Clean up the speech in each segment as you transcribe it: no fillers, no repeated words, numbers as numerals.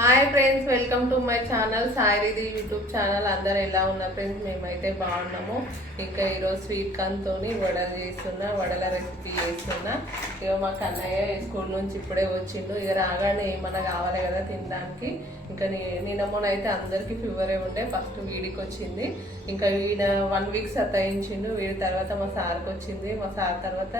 Hi friends, welcome to my channel Sairidhi YouTube channel. అందరు ఎలా ఉన్నారు ఫ్రెండ్స్? మేమైతే బాగున్నాము. ఇంకా ఈరోజు స్వీట్ కార్న్తో వడలు చేస్తున్నా, వడల రెసిపీ చేస్తున్నా. ఇక మా కన్నయ్య స్కూల్ నుంచి ఇప్పుడే వచ్చిండు. ఇక రాగానే ఏమన్నా కావాలి కదా తినడానికి. ఇంకా నిన్నమోనైతే అందరికీ ఫీవరే ఉండే. ఫస్ట్ వీడికి వచ్చింది, ఇంకా ఈయన 1 వీక్ సతాయించిండు. వీడి తర్వాత మా సార్కి వచ్చింది, మా సార్ తర్వాత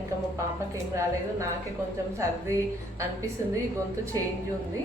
ఇంకా మా పాపకి ఏం రాలేదు. నాకే కొంచెం సర్ది అనిపిస్తుంది, గొంతు చేంజ్ ఉంది.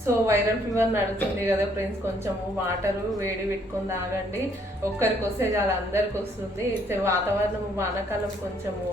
సో వైరల్ ఫీవర్ నడుస్తుంది కదా ఫ్రెండ్స్, కొంచెము వాటరు వేడి పెట్టుకొని తాగండి. ఒక్కరికి వస్తే చాలా అందరికి వస్తుంది. వాతావరణం వానాకాలం కొంచెము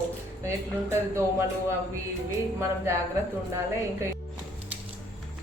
ఎట్లుంటుంది, దోమలు అవి ఇవి, మనం జాగ్రత్త ఉండాలి.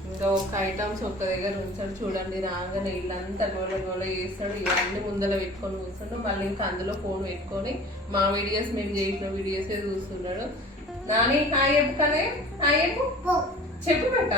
ఇంకా ఒక ఐటమ్స్ ఒక్క దగ్గర ఉంచాడు చూడండి. రాగానే ఇల్లంతా గోల గోల చేస్తాడు, ఇవన్నీ ముందర పెట్టుకొని కూర్చుండు. మళ్ళీ ఇంకా అందులో ఫోన్ పెట్టుకొని మా వీడియోస్, మేము చేసిన వీడియోసే చూస్తున్నాడు. నాని హాయ్ చెప్పుకనే, హాయ్ చెప్పు పెట్ట.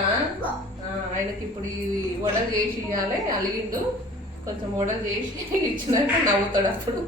ఆయనకి ఇప్పుడు ఈ వడలు చేసి ఇవ్వాలి, అలిగిండు. కొంచెం వడలు చేసి ఇచ్చినాక నవ్వుతాడు అప్పుడు.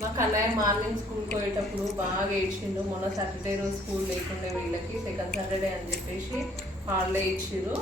మా కన్నయ్య మార్నింగ్ స్కూల్కి పోయేటప్పుడు బాగా ఏడ్చిండు. మొన్న సాటర్డే రోజు స్కూల్ లేకుండే వీళ్ళకి, సెకండ్ సాటర్డే అని చెప్పేసి హాలిడే ఇచ్చిర్రు.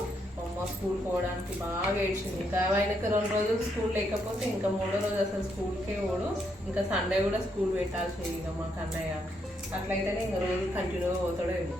మా స్కూల్ పోవడానికి బాగా ఏడ్చింది. ఇంకా ఆయనకి 2 రోజులు స్కూల్ లేకపోతే ఇంకా 3వ రోజు అసలు స్కూల్కే పోడు. ఇంకా సండే కూడా స్కూల్ పెట్టాల్సింది ఇక మా కన్నయ్య. అట్లయితేనే ఇంకా రోజు కంటిన్యూ పోతాడో ఏమో.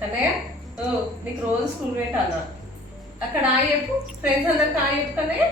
కన్నయ్య నీకు రోజు స్కూల్ పెట్టాలా? అక్కడ చెప్పు, ఫ్రెండ్స్ అందరికి చెప్పు. కన్నయ్య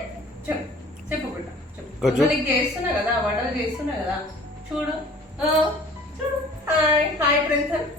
చెప్పు బిడ్డ, చెప్పు. నీకు చేస్తున్నా కదా, వడలు చేస్తున్నా కదా, చూడు చూడు. హాయ్ హాయ్ ఫ్రెండ్స్ అని.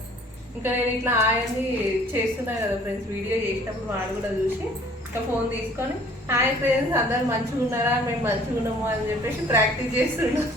ఇంకా నేను ఇట్లా ఆయన్ని చేస్తున్నా కదా ఫ్రెండ్స్, వీడియో చేసేటప్పుడు వాడు కూడా చూసి ఇంకా ఫోన్ తీసుకొని హాయ్ ఫ్రెండ్స్ అందరు మంచిగా ఉన్నారా, మేము మంచిగా ఉన్నాము అని చెప్పేసి ప్రాక్టీస్ చేస్తున్నాం.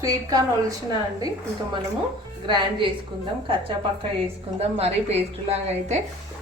స్వీట్ కార్న్ ఒలిచిన అండి. ఇంకా మనము గ్రైండ్ చేసుకుందాం, కచ్చా పక్క వేసుకుందాం. మరీ పేస్ట్ లాగా అయితే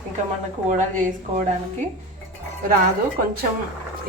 ఇంకా మనకు వడలు చేసుకోవడానికి రాదు. కొంచెం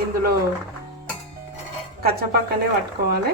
ఇందులో కచ్చా పక్కనే పట్టుకోవాలి.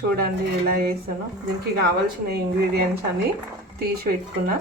చూడండి ఎలా చేస్తానో. దీనికి కావాల్సిన ఇంగ్రీడియంట్స్ అన్ని తీసి పెట్టుకున్నా.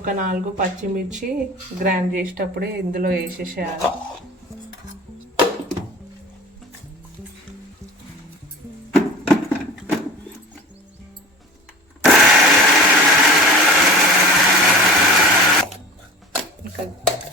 ఒక 4 పచ్చిమిర్చి గ్రైండ్ చేసేటప్పుడే ఇందులో వేసేసేయాలి.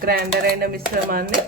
గ్రైండర్ అయిన మిశ్రమాన్ని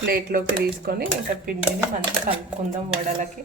ప్లేట్లోకి తీసుకొని ఇంకా పిండిని మంచిగా కలుపుకుందాం వడలకి.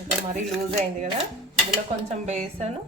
ఇంకా మరీ లూజ్ అయింది కదా, ఇందులో కొంచెం బేసను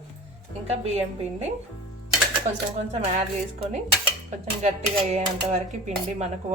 ఇంకా బియ్యం పిండి కొంచెం కొంచెం యాడ్ చేసుకొని కొంచెం గట్టిగా అయ్యేంత వరకు పిండి మనకు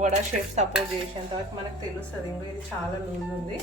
వడ షేప్ సపోర్ట్ చేసేంత వరకు మనకు తెలుస్తుంది. ఇంకా ఇది చాలా లూజ్ ఉంది.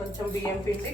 కొంచెం బియ్యం పిండి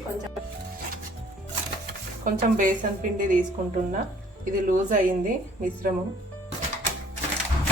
కొంచెం బేసన్ పిండి తీసుకుంటున్నా. ఇది లూజ్ అయ్యింది మిశ్రమం.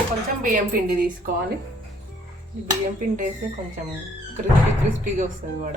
కొంచెం బియ్యం పిండి తీసుకోవాలి. ఈ బియ్యం పిండి వేసి కొంచెం క్రిస్పీగా వస్తుంది వడ.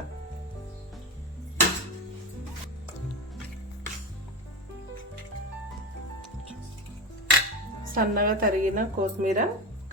సన్నగా తరిగిన కొత్తిమీర,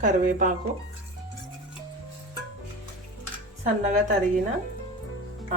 కరివేపాకు, సన్నగా తరిగిన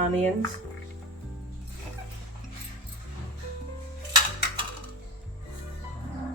ఆనియన్స్,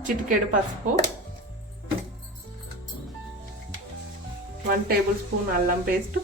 చిటికెడు పసుపు, 1 టేబుల్ స్పూన్ అల్లం పేస్ట్,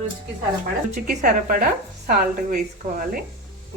రుచికి సరిపడా సాల్ట్ వేసుకోవాలి.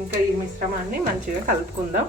ఇంకా ఈ మిశ్రమాన్ని మంచిగా కలుపుకుందాం.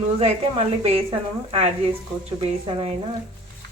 లూజ్ అయితే మళ్ళీ బేసన్ యాడ్ చేసుకోవచ్చు. బేసన్ అయినా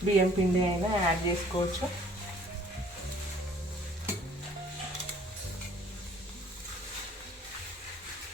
బియ్యం పిండి అయినా యాడ్ చేసుకోవచ్చు.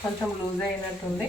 కొంచెం లూజ్ అయినట్టుంది,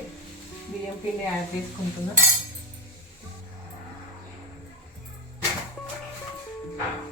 బియ్యం పిండి యాడ్ చేసుకుంటున్నా.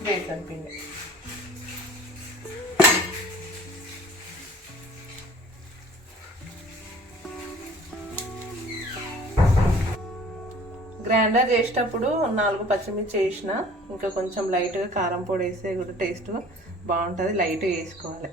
బేసన్ పిండి గ్రైండర్ చేసేటప్పుడు 4 పచ్చిమిర్చి వేసిన. ఇంకా కొంచెం లైట్గా కారం పొడి వేస్తే కూడా టేస్ట్ బాగుంటుంది. లైట్గా వేసుకోవాలి.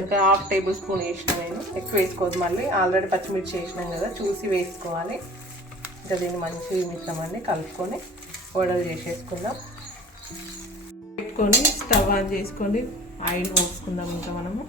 ఇంకా 1/2 టేబుల్ స్పూన్ వేసిన. నేను ఎక్కువ వేసుకోవద్దు, మళ్ళీ ఆల్రెడీ పచ్చిమిర్చి వేసినాం కదా, చూసి వేసుకోవాలి. ఇంకా దీన్ని మంచి మిశ్రమాన్ని కలుపుకొని వడలు చేసేసుకుందాం. పెట్టుకొని స్టవ్ ఆన్ చేసుకొని ఆయిల్ పోసుకుందాం. ఇంకా మనము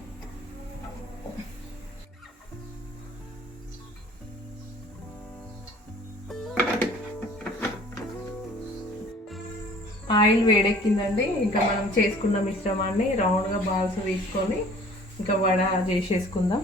ఆయిల్ వేడెక్కిందండి. ఇంకా మనం చేసుకున్న మిశ్రమాన్ని రౌండ్గా బాల్స్ తీసుకొని ఇంకా వడ చేసేసుకుందాం.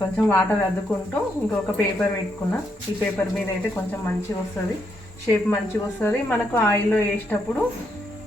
కొంచెం వాటర్ అద్దుకుంటూ ఇంకొక పేపర్ పెట్టుకున్నా. ఈ పేపర్ మీద అయితే కొంచెం మంచిగా వస్తుంది, షేప్ మంచిగా వస్తుంది. మనకు ఆయిల్లో వేసేటప్పుడు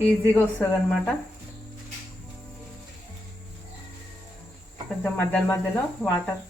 ఈజీగా వస్తుంది అనమాట. కొంచెం మధ్యలో మధ్యలో వాటర్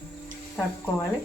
తట్టుకోవాలి.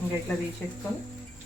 ఇంకా ఇట్లా తీసేసుకొని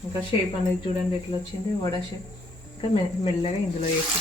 ఇంకా షేప్ అనేది చూడండి ఎట్లా వచ్చింది, వడ షేప్. ఇంకా మెల్లగా ఇందులో వేసి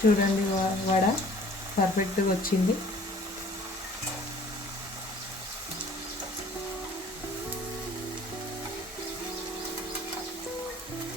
చూడండి వడ పర్ఫెక్ట్గా వచ్చింది.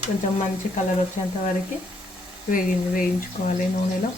కొంచెం మంచి కలర్ వచ్చేంత వరకు వేయించుకోవాలి నూనెలో.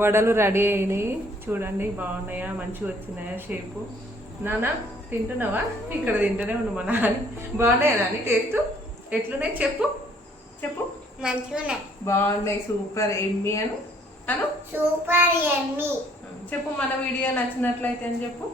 వడలు రెడీ అయినాయి చూడండి, బాగున్నాయా, మంచిగా వచ్చినాయా షేపు. నాన్న తింటున్నావా? ఇక్కడ తింటూనే ఉండు మా నాన్న. బాగున్నాయా నాని? టేస్ట్ ఎట్లున్నాయి చెప్పు చెప్పు. మంచిగా బాగున్నాయి, సూపర్ ఎమ్మి అను అను సూపర్ ఎమ్మి చెప్పు. మన వీడియో నచ్చినట్లయితే అని చెప్పు.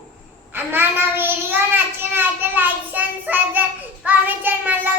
మన వీడియో నచ్చినట్లయితే లైక్ చేయండి, కామెంట్ చేయండి. మళ్ళీ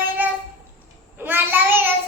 వీడియోస్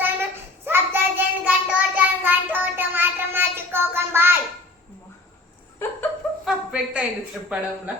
సబ్స్క్రైబ్ చేయండి. గంట మాత్రం మర్చిపోకండి. బాయ్. పర్ఫెక్ట్ అయింది చెప్పడంలో.